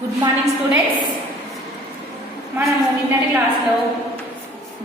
Good morning students. మనము నిన్నటి క్లాస్లో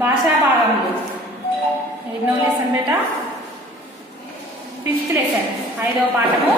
భాషా భాగంలో ఎన్నో లెసన్ బేటా 5th లెసన్ 5వ పాఠము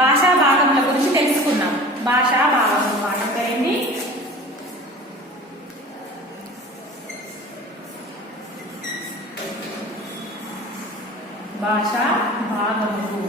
భాషా భాగముల గురించి తెలుసుకున్నాం. భాషా భాగము పాఠం పేరేంటి? భాషా భాగములు.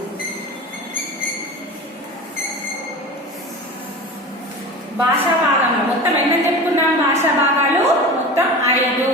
భాషా భాగంలో మొత్తం ఎన్ని చెప్పుకున్నాం? భాషా భాగాలు మొత్తం 5.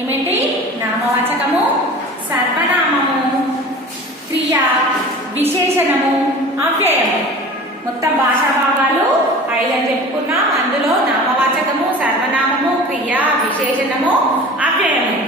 ఏమిటి? నామవాచకము, సర్వనామము, క్రియ, విశేషణము, అవ్యయము. మొత్తం భాషా భాగాలు 5 అని చెప్పుకున్నాం. అందులో నామవాచకము, సర్వనామము, క్రియ, విశేషణము, అవ్యయము.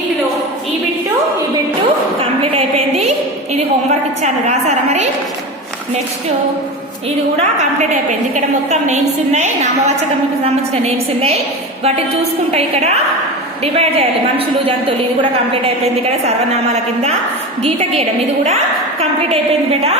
ఇందులో ఈ బిట్టు కంప్లీట్ అయిపోయింది. ఇది హోంవర్క్ ఇచ్చాను, రాసారా? మరి నెక్స్ట్ ఇది కూడా కంప్లీట్ అయిపోయింది. ఇక్కడ మొత్తం నేమ్స్ ఉన్నాయి, నామవాచకంకి సంబంధించిన నేమ్స్ ఉన్నాయి. వాటిని చూసుకుంటే ఇక్కడ డివైడ్ చేయాలి, మనుషులు, జంతువులు. ఇది కూడా కంప్లీట్ అయిపోయింది. ఇక్కడ సర్వనామాల కింద గీత గీయడం, ఇది కూడా కంప్లీట్ అయిపోయింది బేటా.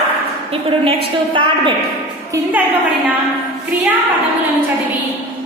ఇప్పుడు నెక్స్ట్ థర్డ్ బెట్. కింద ఇవ్వబడిన క్రియాపదములను చదివి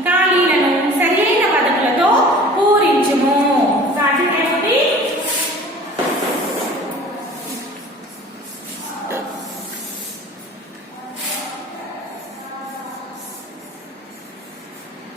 ఖాళీలను సరి అయిన పదములతో పూరించుము.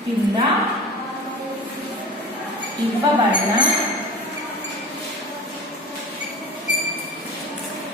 కింద ఇవ్వబడిన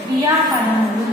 క్రియాపదములు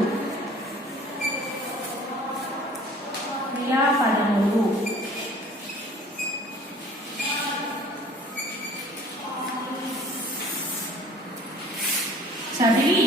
చదివి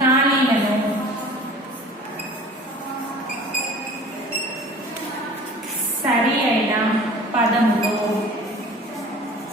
ఖాళీలను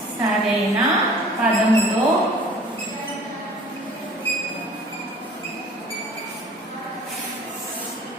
సరైన పదముతో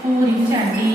పూరించండి.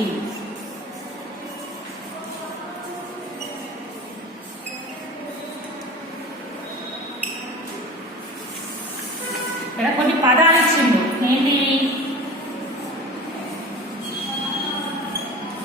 ఇక్కడ కొన్ని పదాలు ఇచ్చిండు. ఏంటి?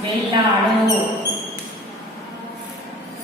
వెళ్ళాడు,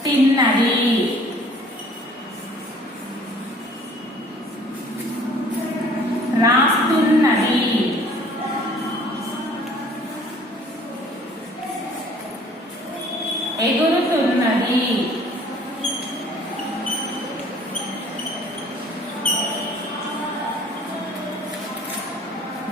తిన్నది, రాస్తున్నది, ఎగురుతున్నది,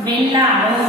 వెళ్ళాడు,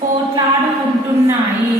పోట్లాడుకుంటున్నాయి,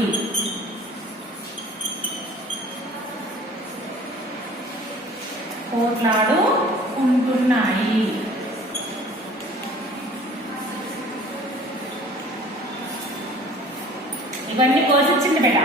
ఇవన్నీ కోసిచ్చింది బేట.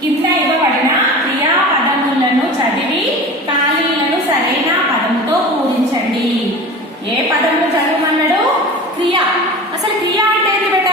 కింద ఇవ్వబడిన క్రియాపదములను చదివి ఖాళీలను సరైన పదముతో పూరించండి. ఏ పదములు చదవమన్నాడు? క్రియ. అసలు క్రియ అంటే ఏంటి బేట?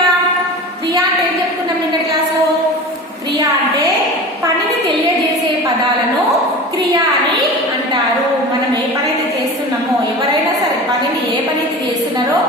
క్రియ అంటే ఏం చెప్పుకున్నాం నిన్న క్లాసు? క్రియ అంటే పనిని తెలియజేసే పదాలను క్రియ అని అంటారు. మనం ఏ పని అయితే చేస్తున్నామో, ఎవరైనా సరే పనిని ఏ పని అయితే చేస్తున్నారో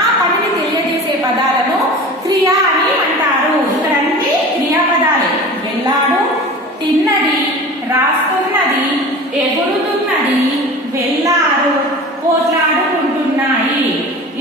ఆ పనిని తెలియజేసే పదాలను క్రియ అని అంటారు. ఇక్కడ అన్ని క్రియాపదాలే. వెళ్ళాడు, తిన్నది, రాస్తున్నది, ఎగురుతున్నది, వెళ్ళారు, పోట్లాడుకుంటున్నాయి.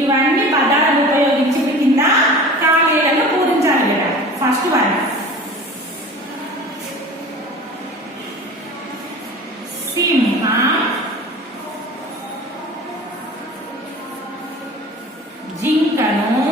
ఇవన్నీ పదాలను ఉపయోగించి కింద ఖాళీలను పూరించాలి కదా. ఫస్ట్ వన్ సింహం, జింకను,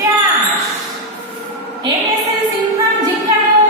డాష్. ఏం చేస్తుంది సింహం జింకను?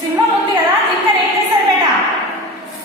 సింహం ఉంది కదా, జింకను ఏం చేస్తారు బేట?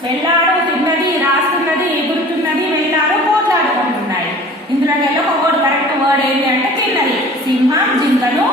వెళ్ళాడు, తిన్నది, రాస్తున్నది, ఎగురుతున్నది, వెళ్ళాడు, పోట్లాడుకుంటున్నాయి. ఇందులో ఒక వర్డ్, కరెక్ట్ వర్డ్ ఏంటి అంటే తిన్నది. సింహం జింకను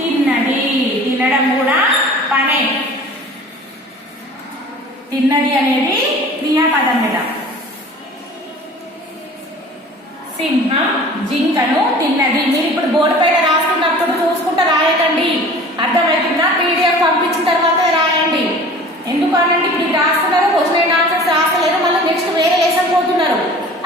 తిన్నది. తినడం కూడా పనే. తిన్నది అనేది క్రియాపదం మీద. సింహం జింకను తిన్నది. మీరు ఇప్పుడు బోర్డు పైన రాస్తున్నప్పుడు చూసుకుంటూ రాయకండి, అర్థమవుతుందా? PDF పంపించిన తర్వాత రాయండి. ఎందుకు అనండి, ఇప్పుడు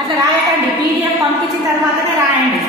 అట్లా రాయకండి, పీడిఎఫ్ పంపించిన తర్వాతనే రాయండి.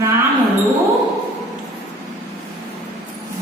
రాముడు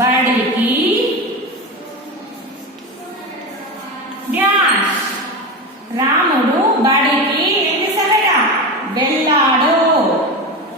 బడికి డాష్. రాముడు బడికి ఏం చేశాడట? వెళ్ళాడు.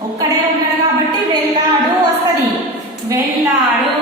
ఒక్కడే ఉన్నాడు కాబట్టి వెళ్ళాడు వస్తుంది. వెళ్ళాడు.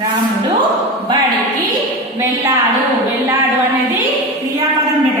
రాముడు బడికి వెళ్ళాడు. వెళ్ళాడు అనేది క్రియాపదం బిడ్డ.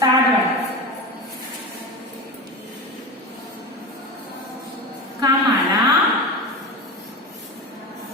థర్డ్ వన్ కమల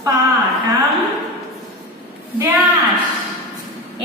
పాఠం డాష్.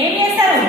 ఏం చేస్తారు?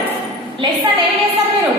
లెసన్ ఏం చేస్తారు? మీరు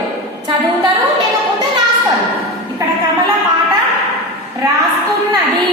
చదువుతారు లేకపోతే రాస్తారు. ఇక్కడ కమల పాఠం రాస్తున్నది.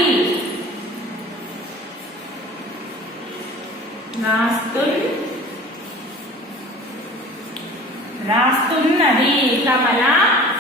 రాస్తున్నది. కమల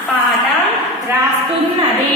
పాఠం రాస్తున్నది.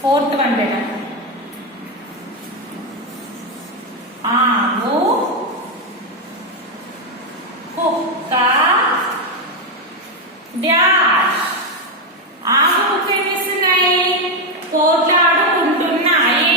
ఫోర్త్ వన్ బేట. ఆవు కుక్క డాష్. ఆవు కుక్క ఏం చేస్తున్నాయి? పోట్లాడుకుంటున్నాయి.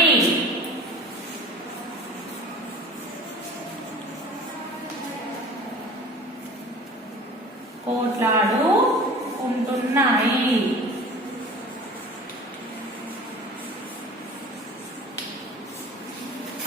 పోట్లాడుకుంటున్నాయి.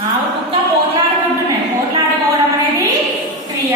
ఆవు కుక్క పోట్లాడుకుంటున్నాయి. పోట్లాడుకోవడం అనేది క్రియ.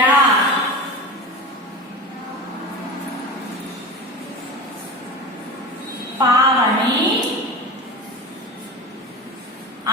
పావని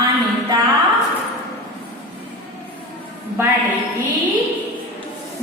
అనిత బడికి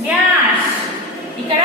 డాష్. ఇక్కడ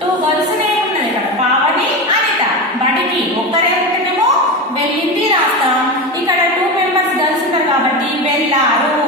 టూ గర్ల్స్ నేమ్ ఉన్నది. ఇక్కడ పావని అనిత. బడికి ఒక్కరే ఉంటేనేమో వెళ్ళింది రాస్తాం. ఇక్కడ 2 మెంబర్స్ గర్ల్స్ ఉన్నారు కాబట్టి వెళ్ళారు.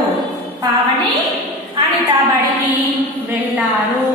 పావని అనిత బడికి వెళ్ళారు.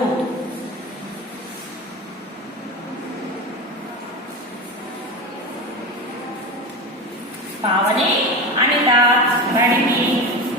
పావని అనిత బడికి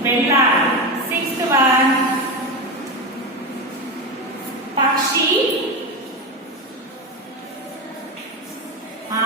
వెళ్ళారు. 6th వన్ పక్షి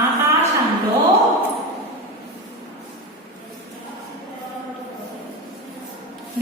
ఆకాశంలో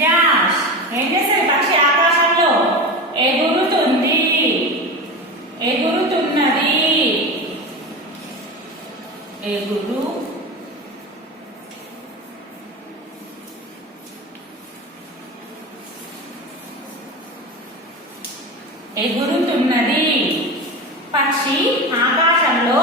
డాష్. ఏం చేస్తుంది? పక్షి ఆకాశంలో ఎగురుతుంది. ఎగురుతున్నది. ఎగురుతున్నది. పక్షి ఆకాశంలో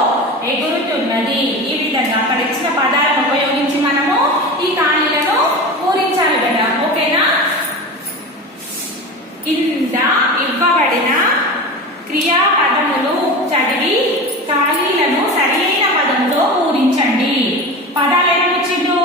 ఎగురుతున్నది. ఈ విధంగా అక్కడ ఇచ్చిన పదాలను ఉపయోగించి మనము ఈ ఖాళీలను పూరించాలి కదా. ఓకేనా? కింద ఇవ్వబడిన క్రియాపదములు చదివి ఖాళీలను సరైన పదంలో పూరించండి. పదాలు ఏమి ఇచ్చిండు?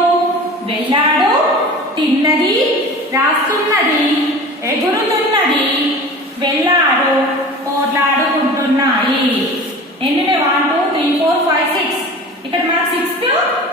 వెళ్ళాడు, తిన్నది, రాస్తున్నది, ఎగురుతున్నది, వెళ్ళారు, పోట్లాడుకుంటున్నాయి. ఎన్ని 1 2 3 4 5 6. ఇక్కడ మనకు 6th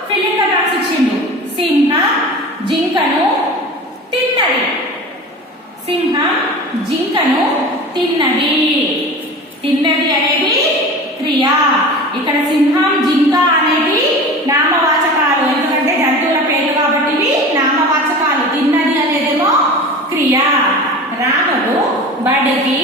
ఫిల్లింగ్ ద బ్లాంక్స్ ఇచ్చిండు. సింహం జింకను తిన్నది. సింహం జింకను తిన్నది. తిన్నది అనేది క్రియ. ఇక్కడ సింహం జింక అనేది నామవాచకాలు. ఎందుకంటే జంతువుల పేర్లు కాబట్టి ఇవి నామవాచకాలు. తిన్నది అనేదేమో క్రియ. రాముడు బడికి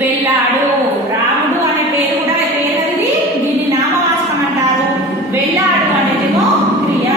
వెళ్ళాడు. రాముడు అనే పేరు కూడా పేరు అనేది దీన్ని నామవాచకం అంటారు. వెళ్ళాడు అనేదేమో క్రియ.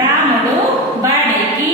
రాముడు బడికి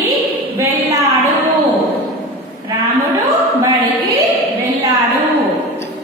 వెళ్ళాడు. రాముడు బడికి వెళ్ళాడు.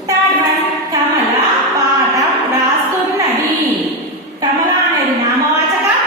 థర్డ్ వన్ కమల పాఠం రాస్తున్నది. కమల అనేది నామవాచకం,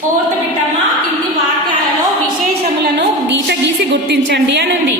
ఫోర్త్ బిట్టమ్మ కింది వాక్యాలలో విశేషములను గీత గీసి గుర్తించండి అని ఉంది.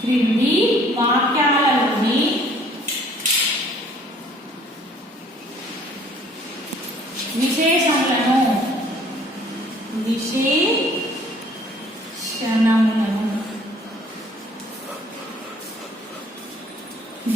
క్రింది వాక్యాలలోని విశేషములను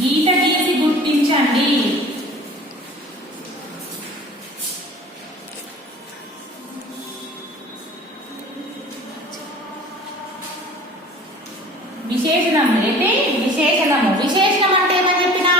గీత గీసి గుర్తించండి. విశేషణం ఏంటి? విశేషణము. విశేషణం అంటే ఏమని చెప్పినా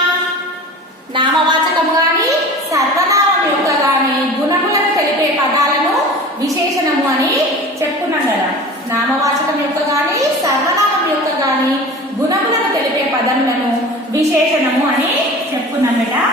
నామవాచకము గాని సర్వనామం యొక్క గాని గుణములను తెలిపే పదాలను విశేషణము అని చెప్పుకున్నాం కదా. నామవాచకం యొక్క గాని సర్వనామం యొక్క గాని గుణములను తెలిపే పదములను విశేషణము అని చెప్పుకున్నాం కదా.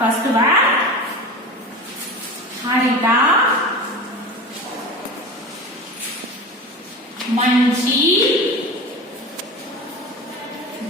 ఫస్ట్ వన్ హరిత, మంచి,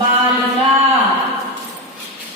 బాలిక.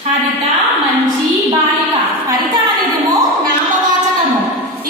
హరిత, మంచి, బాలిక. హరిత అనేదేమో నామవాచకము,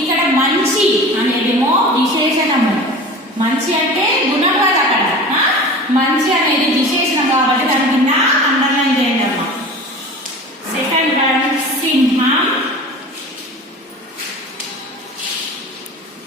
ఇక్కడ మంచి అనేదేమో విశేషణము. మంచి అంటే గుణం కాదు అక్కడ, మంచి అనేది విశేషణం కాబట్టి దాని కింద అండర్లైన్ చేయండి అమ్మ. సెకండ్ వన్ సింహం,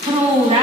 క్రూర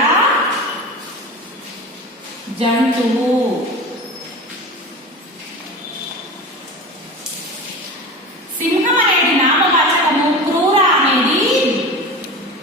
జంతువు. సింహం అనేది నామవాచకము, క్రూర అనేది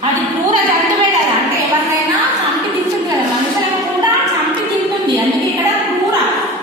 అది క్రూర జంతువే కదా, అంటే ఎవరినైనా చంపి తింటుంది కదా, మనుషులను కూడా చంపి తింటుంది, అందుకే ఇక్కడ క్రూర.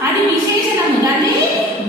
అది విశేషణము, దాన్ని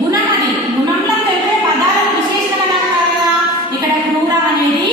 గుణం, అది గుణంలో తెలిపే పదాలకు విశేషణం అంటారు కదా. ఇక్కడ క్రూర అనేది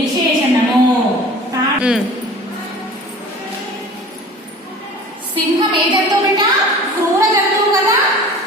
విశేషణము. సింహం ఏ జంతువు బిడ్డ? క్రూర జంతువు కదా,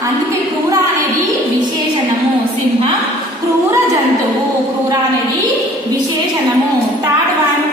అందుకే క్రూర అనేది విశేషణము. సింహం క్రూర జంతువు, క్రూర అనేది విశేషణము. థర్డ్ వన్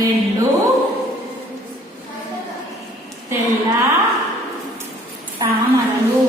రెండు తెల్ల తామరలు.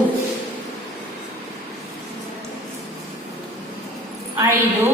5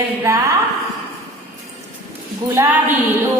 ఎర్ర గులాబీలు.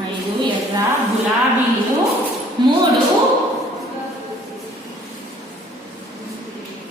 5 ఎర్ర గులాబీలు. 3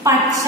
పచ్చ,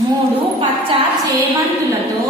3 పచ్చ చేమంతులతో,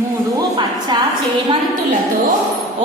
3 పచ్చ చేమంతులతో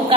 ఒక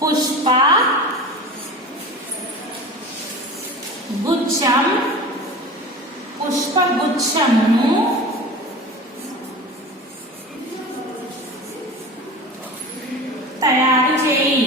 పుష్ప గుచ్ఛం, పుష్పగుచ్ఛమును తయారు చేయి.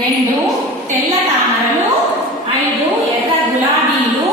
రెండు తెల్ల తామరలు, 5 ఎర్ర గులాబీలు,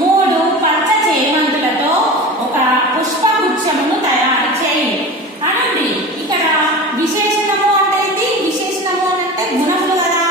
3 పచ్చ చేమంతులతో ఒక పుష్పగుచ్ఛమును తయారు చేయి అనండి. ఇక్కడ విశేషణము అంటే ఏంటి? విశేషణము అంటే గుణములు కదా.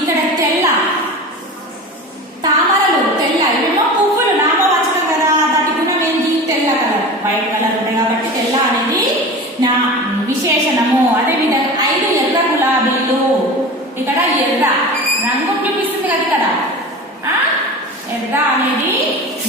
ఇక్కడ తెల్ల తామరలు, తెల్ల ఇవేమో పువ్వులు, నామవాచకం కదా, దాని గుణం ఏంటి? తెల్ల కలర్, వైట్ కలర్ ఉంటాయి కాబట్టి తెల్ల అనేది నా విశేషణము. అదే విధంగా 5 ఎర్ర గులాబీలు, ఇక్కడ ఎర్ర రంగు చూపిస్తుంది కదా ఇక్కడ, ఎర్ర అనేది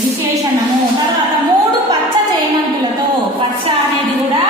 విశేషణము. తర్వాత 3 పచ్చ చేమంతులతో, పచ్చ అనేది కూడా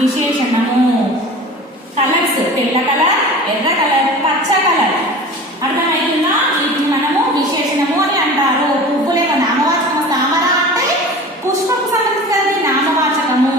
విశేషణము. కలర్స్ తెల్ల కలర్, ఎర్ర కలర్, పచ్చ కలర్. అర్థమవుతుందా? ఇది మనము విశేషణము అని అంటారు. పువ్వులేమో నామవాచకము, తామర అంటే పుష్పకు సంబంధించినది నామవాచకము.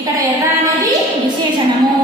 ఇక్కడ ఎర్ర అనేది విశేషణము,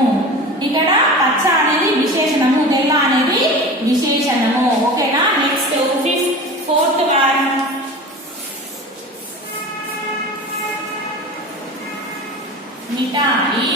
ఇక్కడ పచ్చ అనేది విశేషణము, తెల్ల అనేది విశేషణము. ఓకేనా? నెక్స్ట్ ఫోర్త్ వన్ మిఠాయి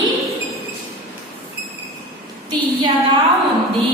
తీయగా ఉంది.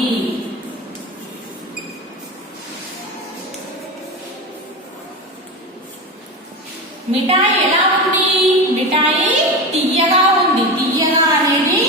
మిఠాయి ఎలా ఉంది? మిఠాయి తీయగా ఉంది. తీయగా అనేది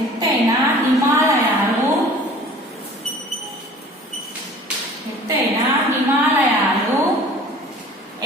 ఎత్తైన హిమాలయాలు, ఎత్తైన హిమాలయాలు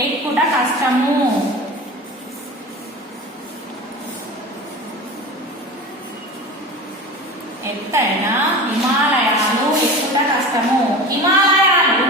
ఎక్కుట కష్టము. ఎత్తైన హిమాలయాలు ఎక్కుట కష్టము. హిమాలయాలు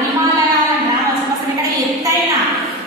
ఇక్కడ ఎత్తైన,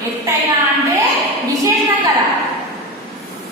ఎత్తైన అంటే విశేషణం కదా,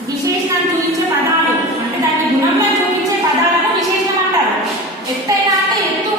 విశేషణం చూపించే పదాలు అంటే దాని గుణంలో చూపించే పదాలను విశేషణం అంటారు. ఎత్తైన అంటే ఎత్తు,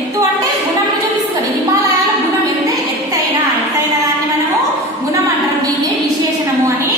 ఎత్తు అంటే గుణంలో చూపిస్తుంది. హిమాలయాల గుణం అంటే ఎత్తైన, ఎత్తైన దాన్ని మనము గుణం అంటారు, దీన్ని విశేషణము అని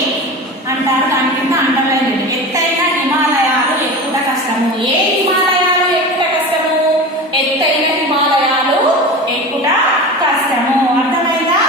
అంటారు. దాని కింద అండర్లైన్ ఎత్తైన హిమాలయాలు ఎక్కుట కష్టము. ఏ హిమాలయాలు ఎక్కుట కష్టము? ఎత్తైన హిమాలయాలు ఎక్కుట కష్టము. అర్థమైందా?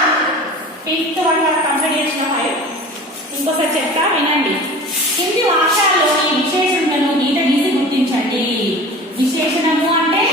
ఫిఫ్త్ వన్ కంప్లీట్ చేసిన. ఇంకొకటి చెప్తా వినండి. కింది వాక్యాల్లో ఈ విశేషణలను గీత గీసి గుర్తించండి. విశేషణము అంటే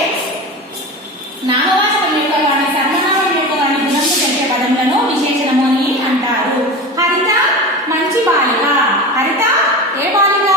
నామవాచకం యొక్క కానీ సర్వనామం యొక్క కానీ గుణము తెలిపే పదములను విశేషణము అని అంటారు. హరిత మంచి బాలిక. హరిత ఏ బాలిక?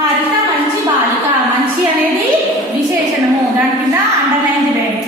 హరిత మంచి బాలిక. మంచి అనేది విశేషణము. దాని కింద అండర్లైన్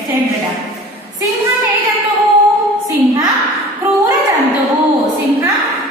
చేయండి. సింహం ఏ జంతువు? సింహ క్రూర జంతువు. సింహ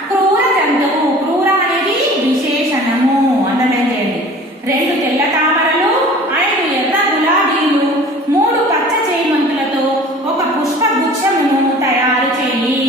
క్రూర జంతువు. క్రూర అనేది విశేషణము. అండర్లైన్ చేయండి. 2 తెల్ల తామరలు, 5 ఎర్ర గులాబీలు, 3 పచ్చ చేమంతులతో ఒక పుష్ప గుచ్ఛమును తయారు చేయి.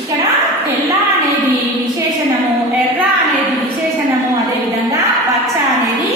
ఇక్కడ తెల్ల అనేది విశేషణము, ఎర్ర అనేది విశేషణము, అదే విధంగా పచ్చ అనేది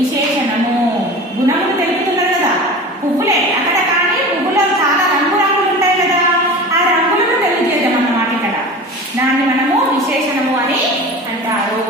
విశేషణము. గుణములు తెలుపుతున్నారు కదా, పువ్వులే అక్కడ, కానీ పువ్వులో చాలా రంగులు ఉంటాయి కదా, ఆ రంగులను తెలియజేద్దాం అన్నమాట. ఇక్కడ దాన్ని మనము విశేషణము అని అంటారు.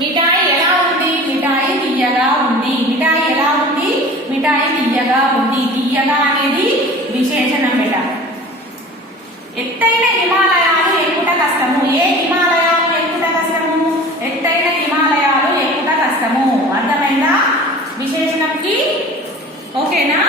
మిఠాయి ఎలా ఉంది? మిఠాయి తియ్యగా ఉంది. మిఠాయి ఎలా ఉంది? మిఠాయి తియ్యగా ఉంది. తియ్యగా అనేది విశేషణం. బిడ్డ ఎత్తైన హిమాలయాలు ఎక్కుట కష్టము. ఏ హిమాలయాలు ఎక్కుట కష్టము? ఎత్తైన హిమాలయాలు ఎక్కుట కష్టము. అర్థమైందా విశేషణంకి? ఓకేనా?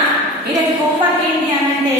ఈరోజు హోంవర్క్ ఏంటి అనంటే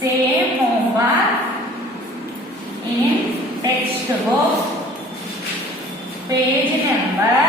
same homework in text book page number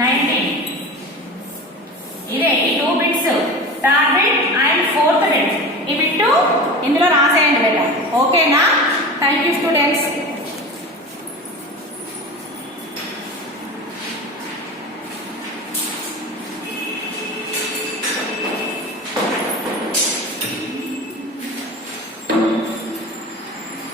19. ఇదే ఈ 2 bits, 3rd bit and 4th bit. ఈ బిట్టు ఇందులో రాసేయండి బిడ్డ. ఓకేనా? Thank you students.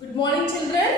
Good morning children.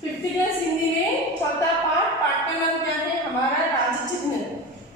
5th class Hindi में चौथा पाठ का नाम क्या है? हमारा राज्य चिन्ह।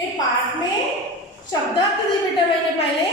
एक पाठ में शब्दार्थ दी बेटा मैंने पहले।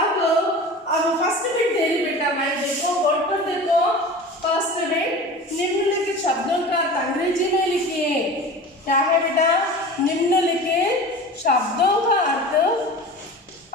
अब फर्स्ट बिट दे रही बेटा मैं, देखो बोर्ड पर देखो। फर्स्ट बिट निम्नलिखित शब्दों का अर्थ अंग्रेजी में लिखिए। क्या है बेटा? निम्नलिखित शब्दों का अर्थ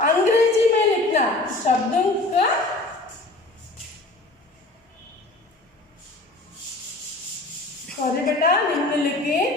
अंग्रेजी में लिखना। शब्दों का सॉरी बेटा, निम्नलिखित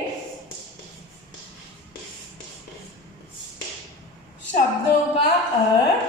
शब्दों का अर्थ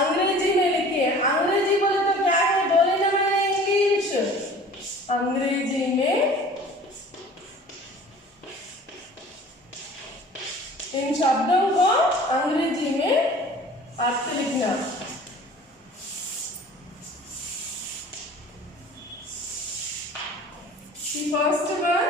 अंग्रेजी में लिखिए। अंग्रेजी बोले तो क्या है? बोले ना मैंने इंग्लिश। अंग्रेजी में इन शब्दों को अंग्रेजी में अर्थ लिखना। First one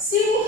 Singh.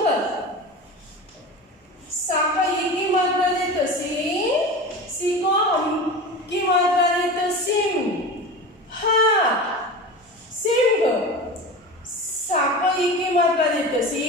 सा का ये की मात्रा दे तो सी को हम की मात्रा दे तो सिम। हाँ सिंह। सा का ये की मात्रा दे तो सी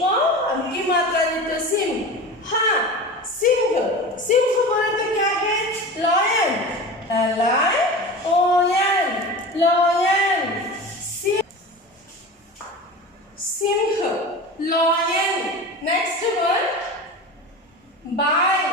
को हम की मात्रा दे तो सिम। हाँ सिंह। सिंह बोले तो क्या है? Lion. Lion lion Singh lion. Next one by.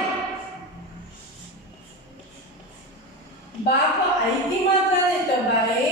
बा को आई की मात्रा दे तो बाय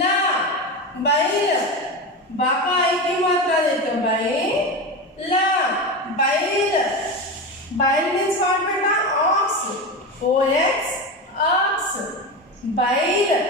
ला बैल। बा को आई की मात्रा दे तो bye Bile means what beta? Ox. O-X. Ox. Bile.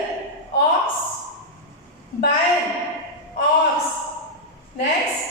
Ox. Bile. Ox. Next.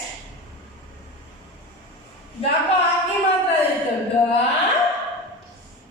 गा को आगे मात्रा देते गा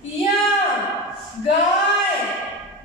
या गाय.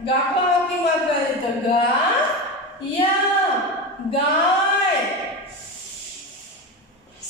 गा को आगे मात्रा देते गा या गाय.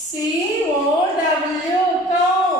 C-O-W cow.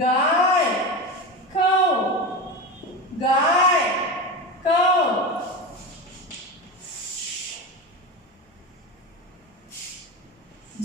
गाय. cow. गाय. cow.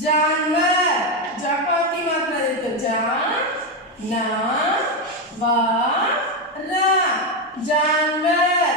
जानवर. जाका की मात्रा देते जान ना वा रा. जानवर.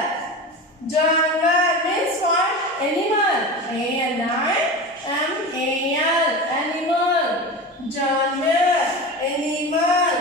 जानवर means what? Animal. A-N-I-M-A-L. Animal. जानवर. Animal.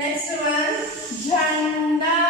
Next one. झंडा.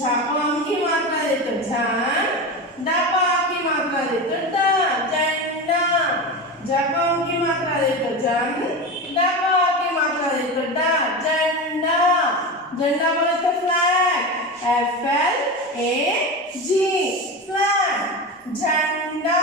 झाको की मात्रा देते झान. डापा की मात्रा देते डा. झंडा. झाको की मात्रा देते जन. डापा की मात्रा देते डा. झंडा. झंडा बोले तो फ्लैग. F-L-A-G. फ्लैग. झंडा.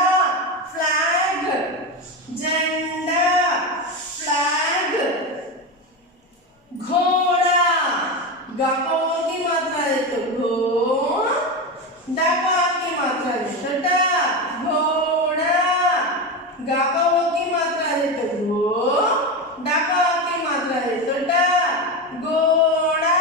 फ्लैग. झंडा. फ्लैग. घोड़ा. गाको की मात्रा देते घो. डापा की मात्रा देते डा. घोड़ा. गाको की मात्रा देते घो. डापा की मात्रा देते डा. घोड़ा.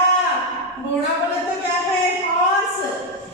घोड़ा बोले तो क्या है? हॉर्स.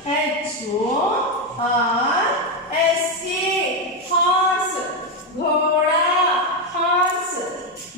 H-O-R-S-E. हॉर्स. घोड़ा. हॉर्स.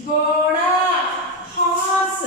घोड़ा. हॉर्स.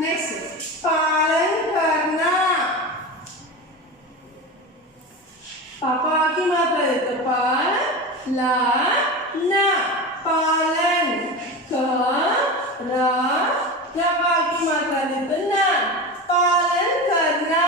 नेक्स्ट. पालन करना. पापा की मात्रा देते पा ला ना. पालन. क रा. रपा की मात्रा देते ना. पालन करना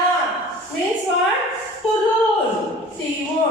means what? To rule. T-O-R-U-L-E.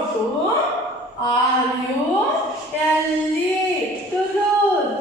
To rule.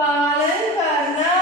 पालन करना.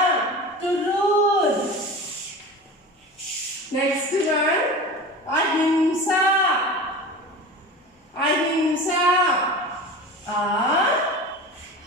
To rule. Next one. अहिंसा. अहिंसा.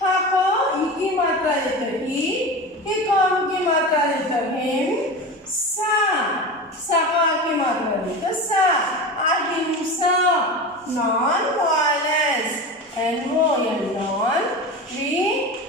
हा को ई की मात्रा देते ही कौन की मात्रा देते हिम. सा. सा की मात्रा देते सा. अहिंसा. Non violence. N-O-N. Non. V-I-O-L-E-N-C-E.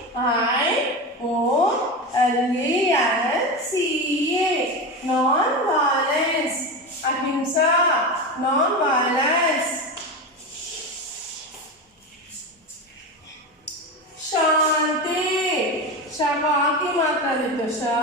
Non violence. अहिंसा. Non violence. शांति. शवा की मात्रा देते शा.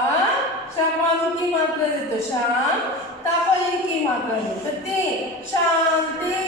शवाम की मात्रा देते शाम. तापली की मात्रा देते ती. शांति.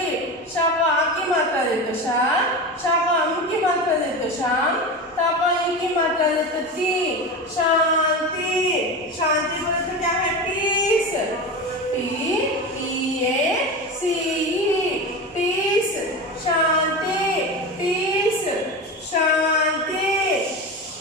शवा की मात्रा देते शा. शवाम की मात्रा देते शाम. तापली की मात्रा देते ती. शांति. शांति बोले तो क्या है? पीस. P-E-A-C-E. पीस. शांति. पीस. शांति.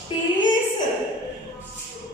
पीस.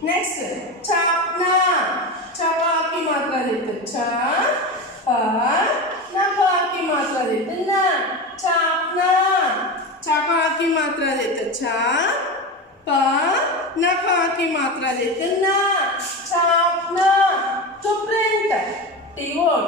नेक्स्ट. चापना. चापा की मात्रा देते छा. पा. नपा की मात्रा देते ना. चापना. चापा की मात्रा देते छा. पा. नपा की मात्रा देते ना. चापना. To print. T-O-P-R-I-N-T.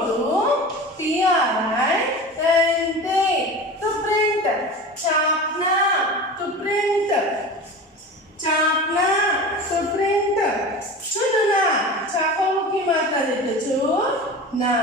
To print. चापना. To print. चापना. To print. चुनना. चाको की मात्रा देते चु. ना.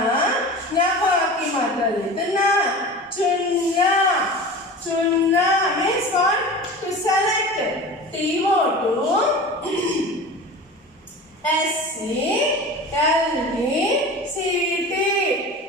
न्यापा की मात्रा देते ना. चुनना. चुनना means what? To select. T-O-2-S-C-L-E-C-T.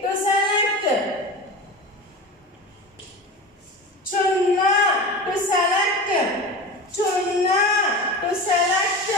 To select. चुनना. To select. चुनना. To select.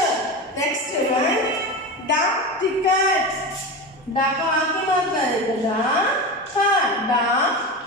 Next one. Duck ticket. डा को आ की मात्रा देते डा का डा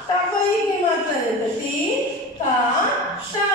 ता को ई की मात्रा देते टी का टा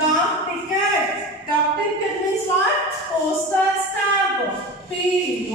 dog ticket means what? Postal stamp. P-O-S-T-A-L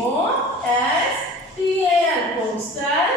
postal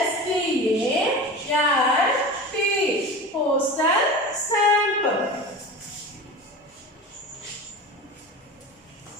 S-T-A-L-P postal stamp.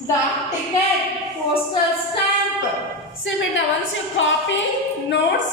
Dog ticket postal stamp. See beta, once you copy notes,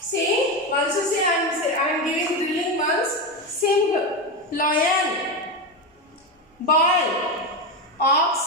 see, once you see I am giving drilling ones. Sing, lion, boy, ox,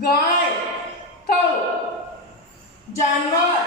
guy, cow, जानवर,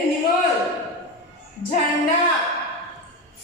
animal, झंडा,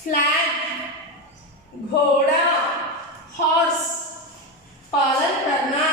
flag, घोड़ा, horse, पालन करना,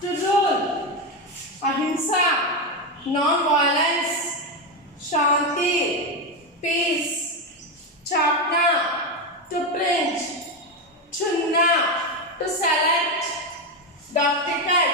to rule, अहिंसा, non-violence, Shanti, peace, छापना, to print, चुनना, to select, dog ticket,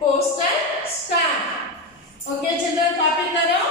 postal stamp. Okay children, copy करो.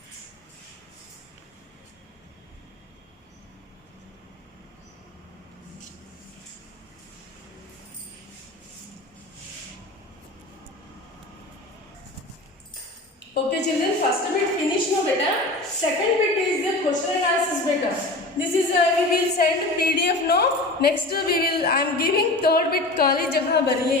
Okay children, first bit finish no beta. Second bit is the question and answers beta. This is we will send PDF no. Next we will I am giving third bit खाली जगह भरिए.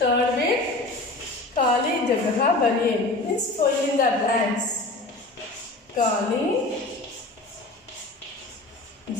Third bit खाली जगह भरिए. Means fill in the blanks. खाली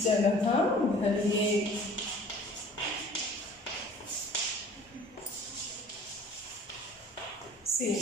जगह भरिए. See.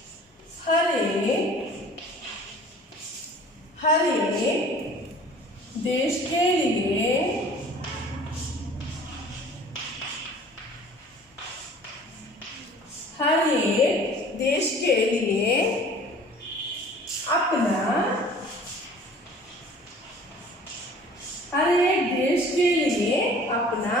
हर एक देश के लिए अपना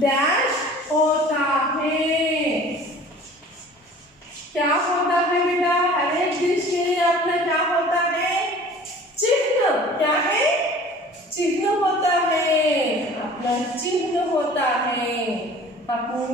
डैश होता है. क्या होता है बेटा? हर एक देश के लिए अपना क्या होता है? चिन्ह. क्या है? चिन्ह होता है. अपना चिन्ह होता है. अपन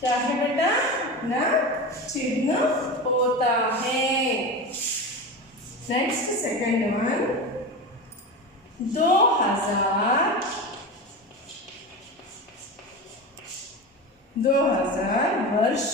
क्या है बेटा? ना चिन्ह होता है. Next second one. 2000 वर्ष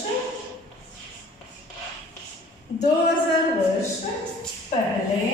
पहले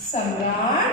सम्राट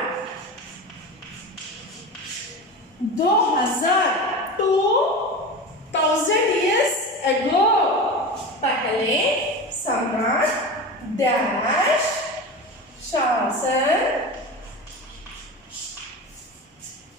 2000 years ago पहले सम्राट डैश शासन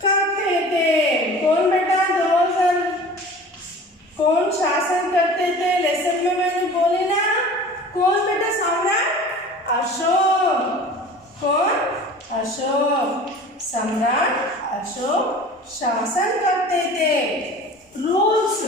करते थे. कौन बेटा? 2000 कौन शासन करते थे? लेसन में मैंने बोली ना. कौन बेटा? सम्राट अशोक. कौन? अशोक. सम्राट अशोक शासन करते थे. रूल्स.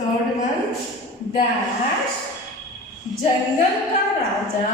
Third one. डैश जंगल का राजा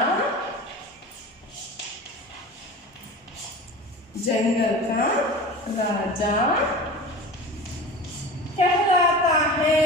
कहलाता है.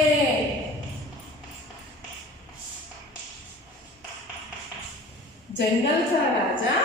जंगल का राजा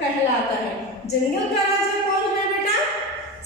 कहलाता है. जंगल का राजा कौन है बेटा?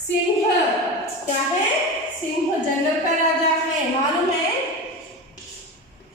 सिंह. क्या है? सिंह जंगल का राजा है. मालूम है?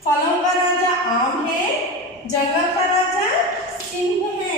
फलों का राजा आम है. जंगल का राजा सिंह है.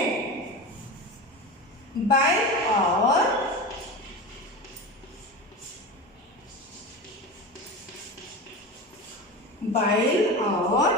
बैल और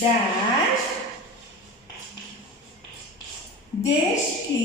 डैश देश की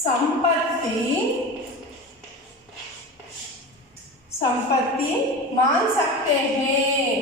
संपत्ति संपत्ति मान सकते हैं।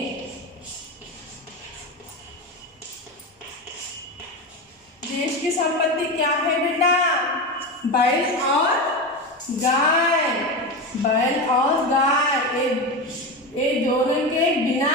देश की संपत्ति क्या है बेटा? बैल और गाय। बैल और गाय ये दोनों के बिना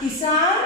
किसान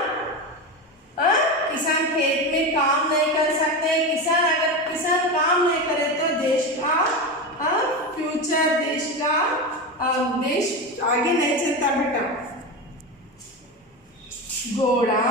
खेत में काम नहीं कर सकते। अगर किसान काम नहीं करे तो देश का फ्यूचर, देश आगे नहीं चलता बेटा। घोड़ा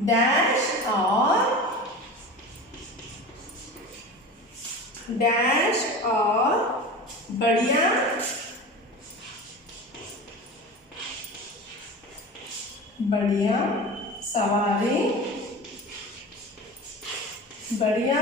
डैश और बढ़िया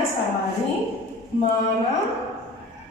सवारी माना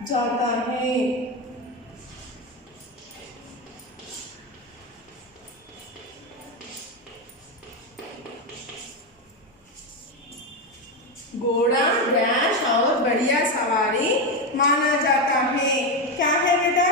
जाता है। घोड़ा डैश और बढ़िया सवारी माना जाता है। क्या है बेटा?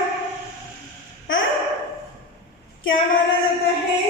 क्या माना जाता है?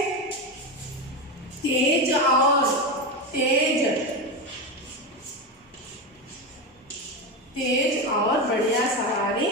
तेज और बढ़िया सवारी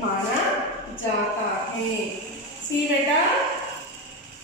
माना जाता है। सी बेटा,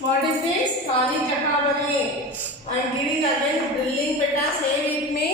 व्हाट इज दिस? खाली जगह बने। I am giving again drilling बेटा, से विथ मी।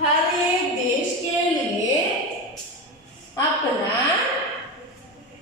हर एक देश के लिए अपना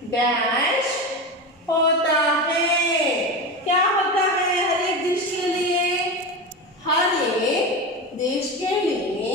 डैश होता है। क्या होता है हर एक देश के लिए? हर एक देश के लिए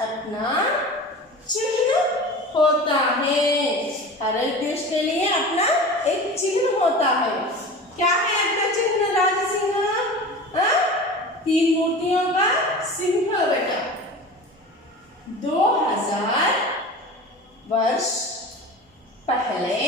अपना चिन्ह होता है। हर एक देश के लिए अपना एक चिन्ह होता है। क्या है अपना चिन्ह राजा सिंह? 3 मूर्तियों का सिंह बेटा। 2000 वर्ष पहले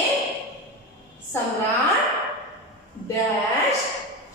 सम्राट डैश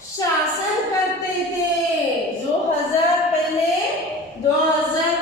शासन करते थे। 2000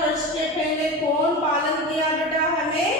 वर्ष के पहले कौन पालन किया बेटा? हमें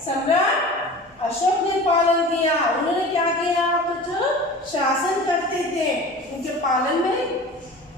सम्राट अशोक ने पालन किया। उन्होंने क्या किया? कुछ शासन करते थे, उनके पालन में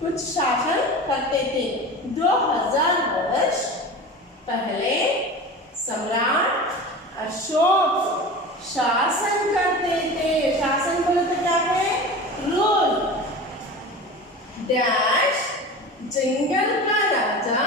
कुछ शासन करते थे। 2000 वर्ष पहले सम्राट अशोक शासन करते थे। शासन बोले तो क्या है? रूल। डैश जंगल का राजा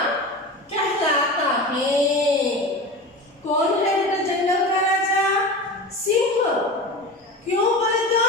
कहलाता है। कौन है बेटा जंगल का राजा? सिंह। क्यों बोले तो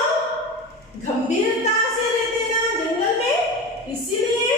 गंभीरता से रहते ना जंगल में, इसीलिए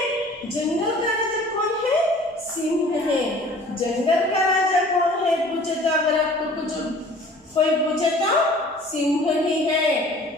जंगल का राजा कौन है? सिंह है। जंगल का राजा कौन है पूछे तो, अगर आपको कुछ कोई पूछे तो सिंह ही है।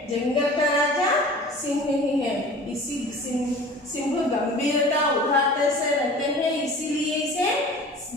जंगल का राजा सिंह ही है। इसी सिंह गंभीरता उदारता से रहते हैं, इसीलिए इसे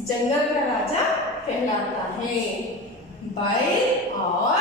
जंगल का राजा कहलाता है। बैल और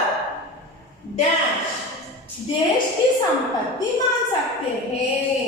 डैश देश की संपत्ति मान सकते हैं।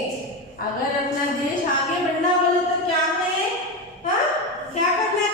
अगर अपना देश आगे बढ़ना बोले तो क्या है? क्या करना?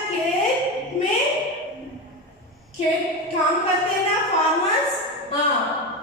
खेत काम करते हैं ना फार्मर्स।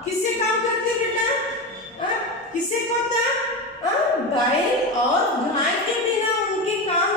किससे काम करते बेटा? किससे होता? बैल और गाय के बिना उनके काम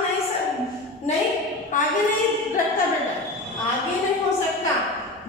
नहीं आगे नहीं रखता बेटा, आगे नहीं हो सकता।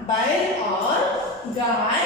बैल और गाय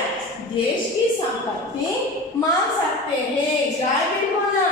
देश की संपत्ति मान सकते हैं। गाय भी होना।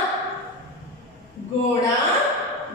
घोड़ा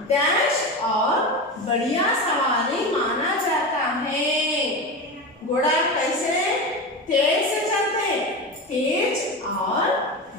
डैश और बढ़िया सवारी माना जाता है। घोड़ा कैसे? तेज से चलते, तेज और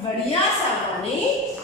बढ़िया सवारी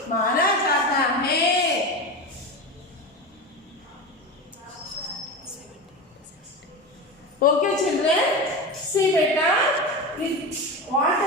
माना जाता है। ओके चिल्ड्रन, सी बेटा, what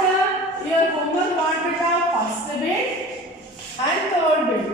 your homework, what बेटा? First bit and third bit.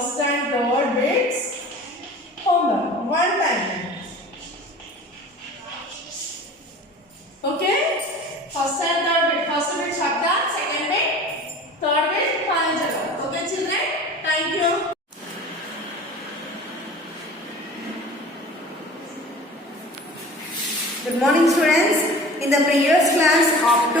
Good morning, students. In the previous class, up to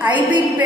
I bit we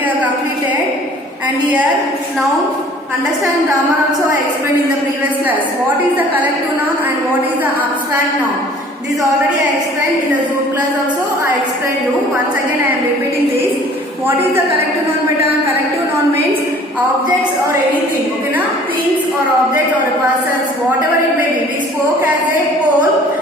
have completed, and here now understand grammar also I explained in the previous class. What is the collective noun and what is the abstract noun? This already I explained in the Zoom class also. I explained you. Once again I am repeating this. What is the collective noun, beta? Collective noun means objects or anything, okay na? Things or objects or persons, whatever it may be. We spoke as a whole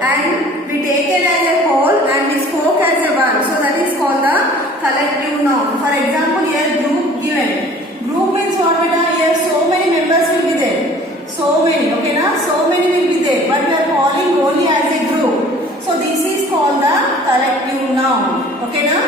and we take it as a whole and we spoke as a one. So that is called the collective noun. For example, here group given. Group means what, beta? Here so many members will be there. So many, okay na? So many will be there. But we are calling only as a group. So this is called the collective noun, okay na?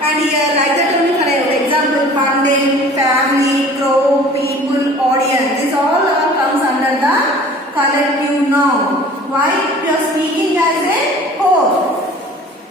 And here like that only for example, bundle, family, crowd, people, audience. This all comes under the collective noun. Why? We are speaking as a whole.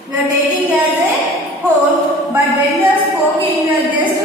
We are taking as a whole. But when we are speaking, we are just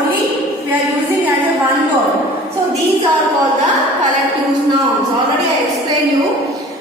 only we are using as a one word. So these are called the collective nouns. Already I explained you.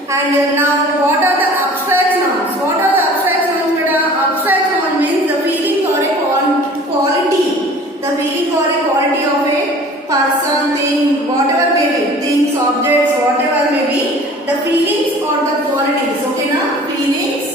And now what are the abstract nouns? What are the abstract nouns? Abstract noun means the feeling or a quality. The feeling or a quality of a person, thing, whatever may be. Things, objects, whatever may be. The feelings or the qualities. Okay na? Feelings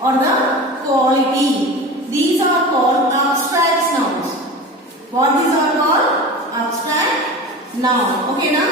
or the quality. These are called abstract nouns. What these are called? Abstract noun. Okay na?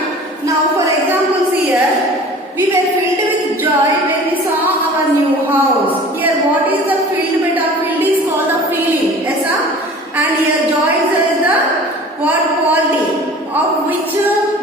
Now for examples here, we were filled with joy when we saw our new house. Here what is the filled bit of filled is called the feeling. Yes sir? And here joy is the what quality of which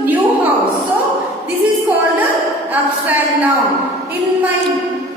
new house. So this is called abstract noun.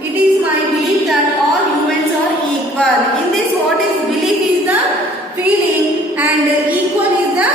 It is my belief that all humans are equal. In this what is belief is the feeling and equal is the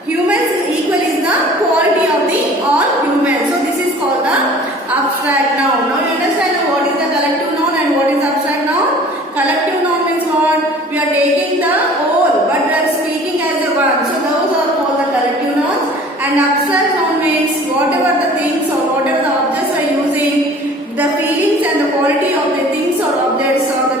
humans, equal is the quality of the all humans. So this is called the abstract noun. Now you understand what is the collective noun and what is abstract noun? Collective noun means what? We are taking the whole but we are speaking as a one. So those are called the collective nouns. And abstract noun means whatever the things or whatever the objects are using, the feelings and the quality of the things or objects or the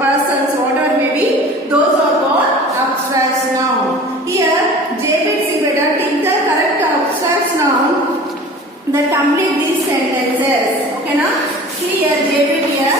persons, whatever may be, those are called abstract noun. Here, J-bit better take the correct abstract noun that complete these sentences. Okay na? See here, J-bit here.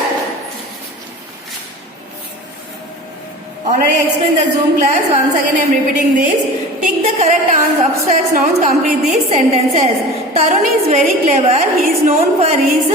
Already explained the Zoom class. Once again I am repeating this. Tick the correct abstract nouns, complete these sentences. Tarun is very clever. He is known for his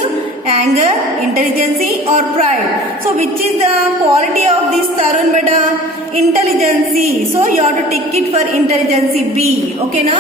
anger, intelligence or pride. So which is the quality of this Tarun beta? Intelligence. So you have to tick it for intelligence B. Okay na?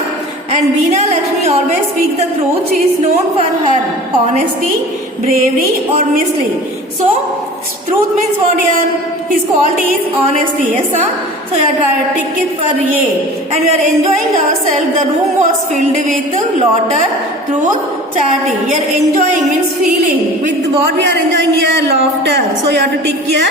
And Veena Lakshmi always speaks the truth. She is known for her honesty, bravery or mystery. So truth means what here? His quality is honesty. Yes sir? So you have to tick it for A. And we are enjoying ourselves. The room was filled with laughter, truth, chatting. Here enjoying means feeling. With what we are enjoying here? Laughter. So you have to tick here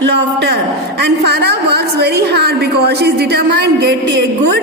laughter. And Farah works very hard because she is determined to get a good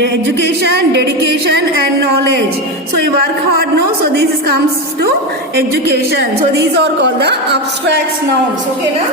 education, dedication and knowledge. So you work hard now. So this comes to education. So these are called the abstract nouns. Okay na?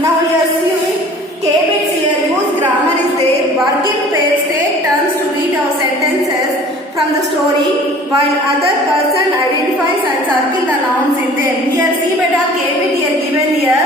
Now here see K-bits here. Use grammar is there. Work in pairs. Take turns to read our sentences from the story while other person identifies and circle the nouns in them. Here see beta K-bit here given here.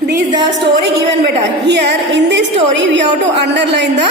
This is the story given beta. Here in this story we have to underline the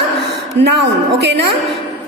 noun. Okay na?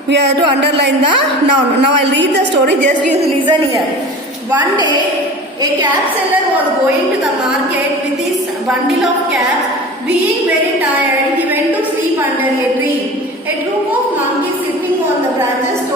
We have to underline the noun. Now I'll read the story. Just you listen here. One day a cap seller was going to the market with his bundle of caps. Being very tired, he went to sleep under a tree. A group of monkeys sitting on the branches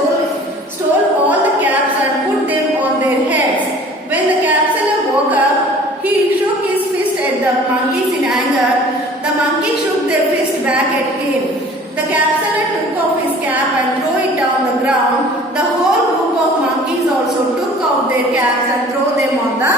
stole all the caps and put them on their heads. When the cap seller woke up, he shook his fist at the monkeys in anger. The monkeys shook their fist back at him. The cap seller took off his cap and threw it down the ground. The whole group of monkeys also took off their caps and threw them on the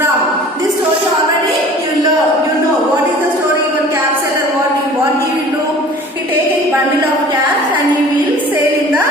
ground. This story already you know. What is the story about cap seller? What he will do? He take a bundle of caps and he will sell in the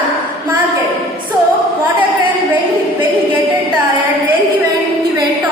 market. So what happened when he get tired? Where he went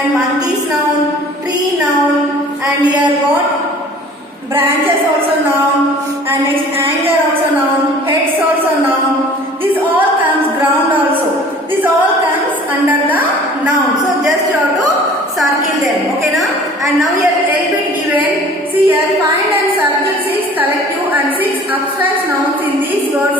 and monkeys noun, tree noun, and here got branches also noun, and next anger also noun, heads also noun. This all comes ground also. This all comes under the noun. So just you have to circle them. Okay now? And now here help it given. See here, find and circle 6 collective and 6 abstract nouns in this word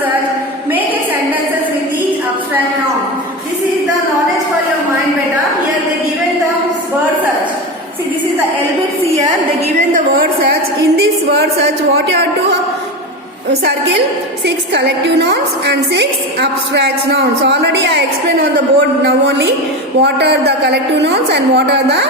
search. Make a sentences with each abstract noun. This is the knowledge for your mind beta. Here they given the word search. See, this is the L bits here. They given the word search. In this word search, what you have to circle? 6 collective nouns and 6 abstract nouns. Already I explained on the board now only what are the collective nouns and what are the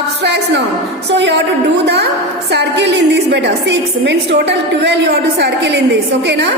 abstract nouns. So you have to do the circle in this beta. 6 means total 12 you have to circle in this. Okay now?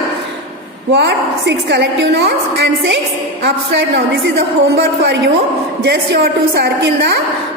What? 6 collective nouns and 6 abstract nouns. This is the homework for you. Just you have to circle the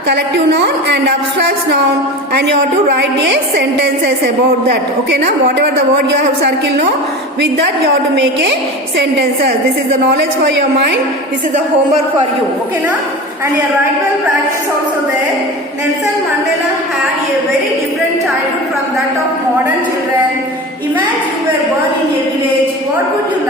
collective noun and abstract noun and you have to write a sentences about that. Okay now? Whatever the word you have circled now, with that you have to make a sentences. This is the knowledge for your mind. This is the homework for you. Okay now? And your right well practice also there. Nelson Mandela had a very different childhood from that of modern children. Imagine you were born in a village. What would you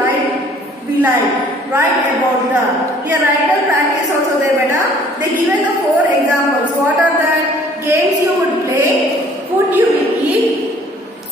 be like? Write about that. Here write practice also there beta. They given the 4 examples. What are the games you would play? Food you will eat?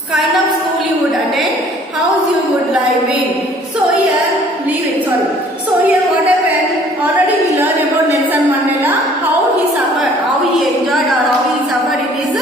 Kind of school you would attend? House you would live in? So here, leave it, sorry. So here what happened? Already we learned about Nelson Mandela, how he suffered, how he enjoyed or how he suffered in his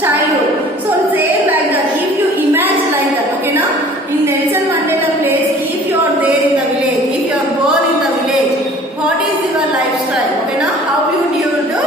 childhood. So say like that, if you imagine like that, okay now? In Nelson Mandela place, if you are there in the village, if you are born in the village, what is your lifestyle? Okay now? How would you do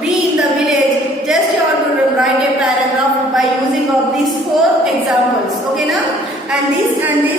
be in the village? Just you have to write a paragraph by using of these 4 examples. Okay now? And this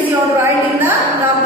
you have to write in the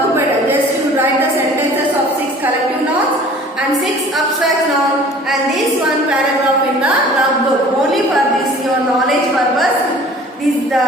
book better. Just you write the sentences of 6 collective nouns and 6 abstract nouns and this one paragraph in the book. Only for this your knowledge purpose. This the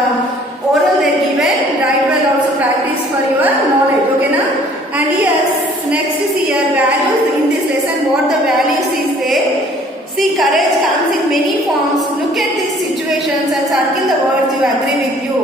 oral they given. Write well also practice for your knowledge. Okay now? And yes, next is here values. In this lesson what the values is there. See, courage comes in many forms. Look at these situations and circle the words you agree with you.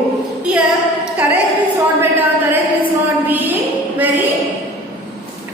Here, courage means not better. Courage means not being very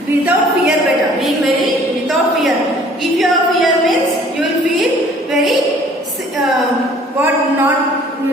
without fear better. Being very without fear. If you have fear means you will feel very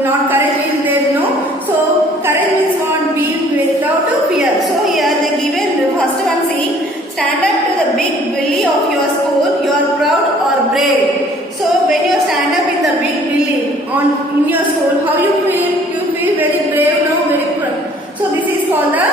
not courage is there, no. So courage means not being without fear. So here they given the first one, see, stand up to the big bully of your school. You are proud or brave. So when you stand up in the big bully in your school, how you feel? You feel very brave, no, very proud. So this is called the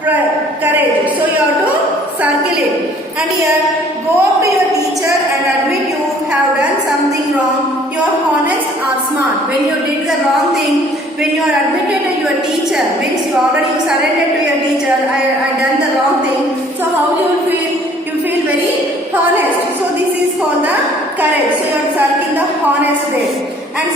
courage. So you have to circle it. And here, go up to your teacher and admit you have done something wrong. You are honest or smart. When you did the wrong thing, when you are admitted to your teacher, means you already surrendered to your teacher, I done the wrong thing. So how you will feel? You feel very honest. So this is called the courage. So you are circling the honest there. And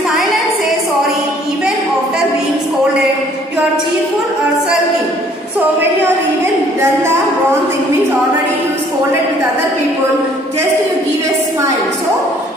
smile and say sorry even after being scolded. You are cheerful or sulky. So when you are even done the wrong thing, means already you scolded with other people, just you give a smile. So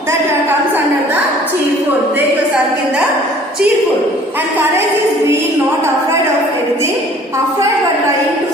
that comes under the cheerful. There you circle the cheerful. And courage is being not afraid of anything, afraid but trying to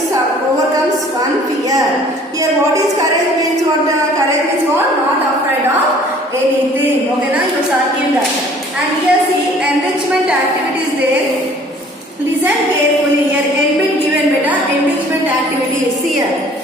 overcome one fear. Here what is courage means? What courage means what? Not afraid of anything. Okay, now you circle that. And here see enrichment activities there. Listen carefully. Here enrichment given beta. Enrichment activity is here.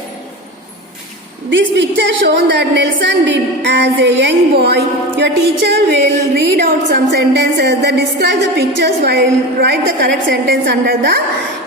This picture shown that Nelson did as a young boy. Your teacher will read out some sentences that describe the pictures while write the correct sentence under the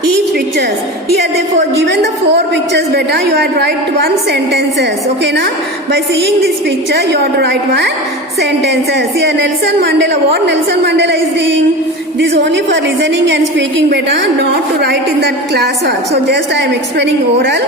each pictures. Here therefore given the 4 pictures beta, you have to write 1 sentences. Okay na? By seeing this picture you have to write 1 sentences. Here Nelson Mandela, what Nelson Mandela is doing? This is only for listening and speaking beta, not to write in that classwork. So just I am explaining oral.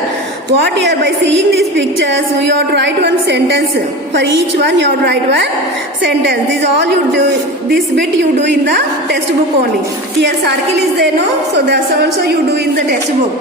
What here by seeing these pictures, you have to write 1 sentence. For each one you have to write 1 sentence. This is all you do. This bit you do in the textbook only. Here circle is there, no? So that's also you do in the textbook.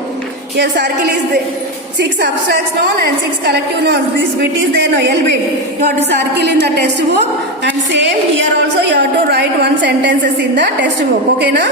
Here circle is there. 6 abstracts noun and 6 collective nouns. This bit is there, no, L bit. You have to circle in the textbook, and same here also you have to write one sentences in the textbook. Okay, na?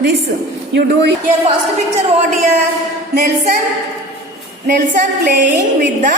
This you do it. Here first picture what here? Nelson playing with the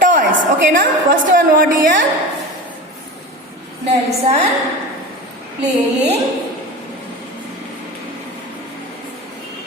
toys. Okay, na? First one what here? Nelson playing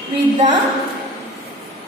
with the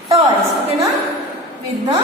toys. Okay, na? With the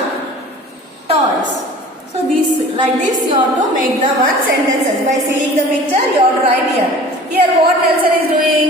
toys. So this, like this, you have to make the one sentences. By seeing the picture, you have to write here. Here, what Nelson is doing?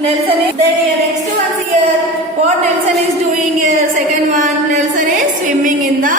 Nelson is then here. Next one here. What Nelson is doing here? Second one. Nelson is swimming in the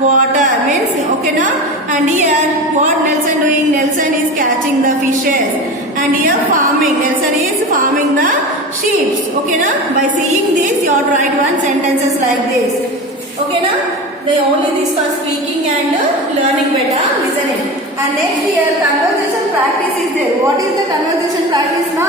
water. Means okay, na? And here, what Nelson doing? Nelson is catching the fishes. And here, farming. Nelson is farming the sheep. Okay, na? By seeing this, you have to write one sentences like this. Okay, na? They only this for speaking and learning better, listening. And next here, conversation practice is there. What is the conversation practice, ma?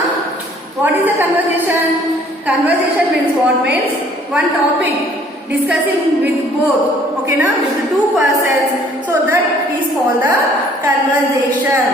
What is the conversation? Conversation means what? Means one topic discussing with both. Okay, na? With the two persons. So that is called the conversation.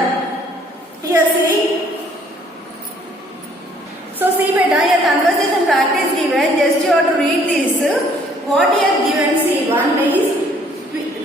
Here see. So see beta, here conversation practice given. Just you have to read this. What you have given, see, one is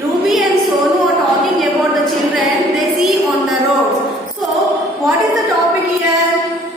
Ruby and Sonu are talking about the children they see on the roads. So, what is the topic here?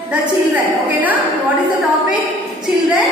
The children. Okay, na? What is the topic? Children.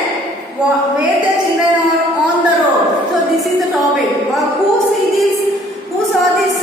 Where the children are on the road. So, this is the topic. Who see this? Who saw this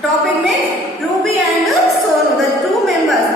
topic? Means Ruby and Sonu, the two members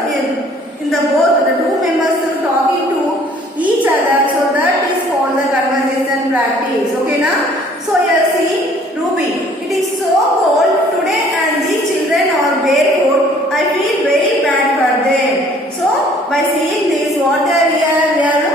in the both the two members are talking to each other. So that is called the conversation practice. Okay, na? So here see Ruby. It is so cold today and these children are barefoot. I feel very bad for them. So by seeing this, what they are here?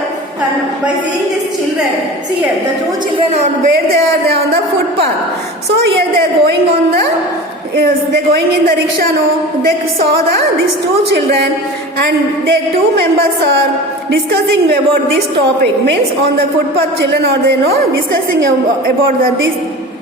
By seeing these children, see here the two children are where they are on the footpath. So here they are going on the they going in the rickshaw. No, they saw these two children and their two members are discussing about this topic. Means on the footpath children are they discussing about these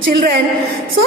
children. So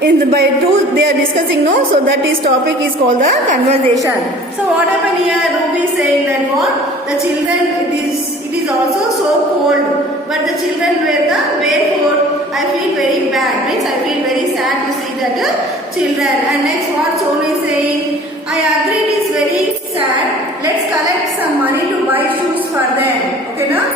by two they are discussing, so that is topic is called the conversation. So what happened here? Ruby saying that what the children it is also so cold, but the children wear the barefoot. I feel very bad. Means I feel very sad to see that children. And next what Sonu is saying, I agree it is very sad. Let's collect some money to buy shoes for them. Okay, now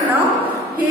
he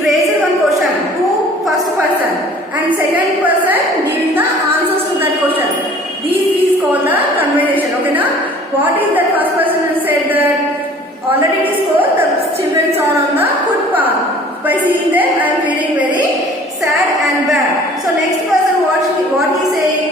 raised one question. Who? First person. And second person giving the answers to that question. This is called the conversation. Okay, now what is that first person who said that already it is cold, the children are on the footpath. By seeing them, I am feeling very sad and bad. So next person what he saying?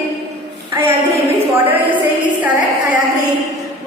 I agree. Means whatever you say is correct. I agree.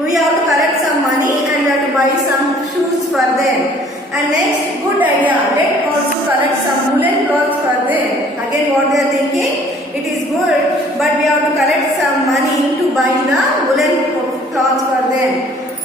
We have to collect some money and we have to buy some shoes for them. And next, good idea. Let also collect some woolen clothes for them. Again, what they are thinking? It is good, but we have to collect some money to buy the woolen clothes for them.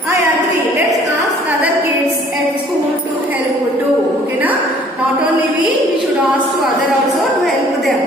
I agree. Let's ask other kids at school to help too. Okay, na? Not only we should ask to other also to help them.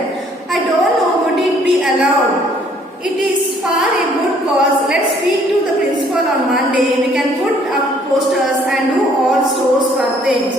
I don't know, would it be allowed? It is far a good cause. Let's speak to the principal on Monday. We can put up posters and do all stores for them.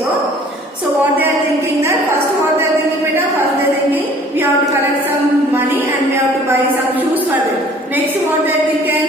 So what they are thinking that first what they are thinking, beta? First they are thinking we have to collect some money and we have to buy some shoes for them. Next what they are thinking,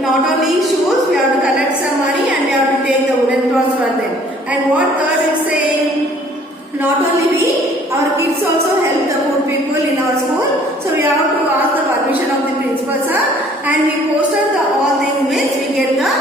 not only shoes, we have to collect some money and we have to take the woolen clothes for them. And what third is saying, not only we, our kids also help the poor people in our school. So we have to ask the permission of the principal sir and we posted all things means we get the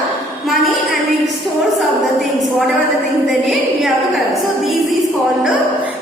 money and we stores of the things, whatever the things they need, we have to collect. So this is called the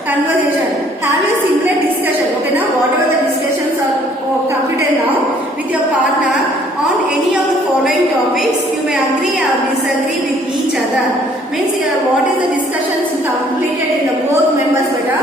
conversation. Have a similar discussion. Okay, now whatever the discussions are completed now with your partner on any of the following topics, you may agree or disagree with each other. Means here what is the discussions completed in the both members better.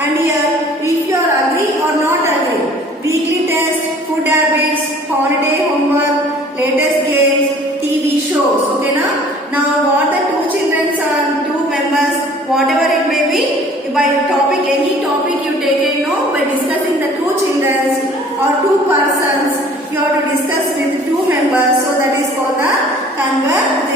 And here if you are agree or not agree, weekly test, food habits, holiday homework, latest games, TV shows. Okay, now what the two children are, two members, whatever it may be,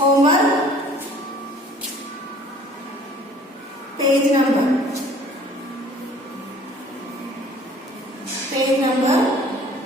homework, page number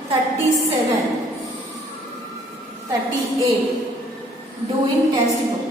37, 38, do in textbook.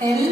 L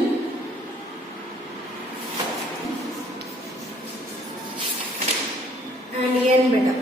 and N beta.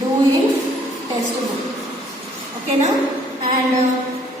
Do in textbook. Okay now, and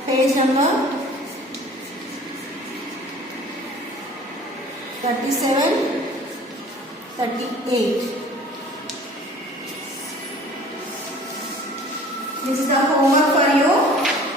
page number 37, 38. This is the homework for you.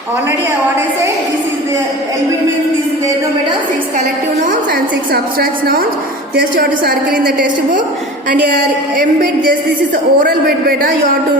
Already what I said, this is the LB means this is there no beta, 6 collective nouns and 6 abstract nouns. Just you have to circle in the textbook, and your M bit, just this is the oral bit beta. You have to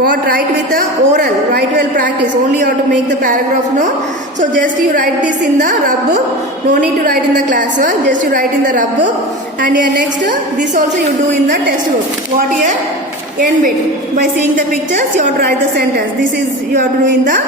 write with the oral, write well practice. Only you have to make the paragraph note. So just you write this in the rub book. No need to write in the class work. Just you write in the rub book. And here next, this also you do in the textbook. What here? N bit. By seeing the pictures, you have to write the sentence. This is you have to do in the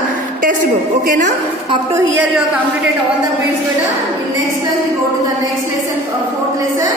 textbook. Okay now? Up to here you have completed all the bits beta. In next class we go to the next lesson or fourth lesson.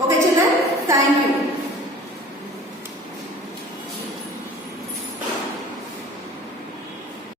Okay children? Thank you.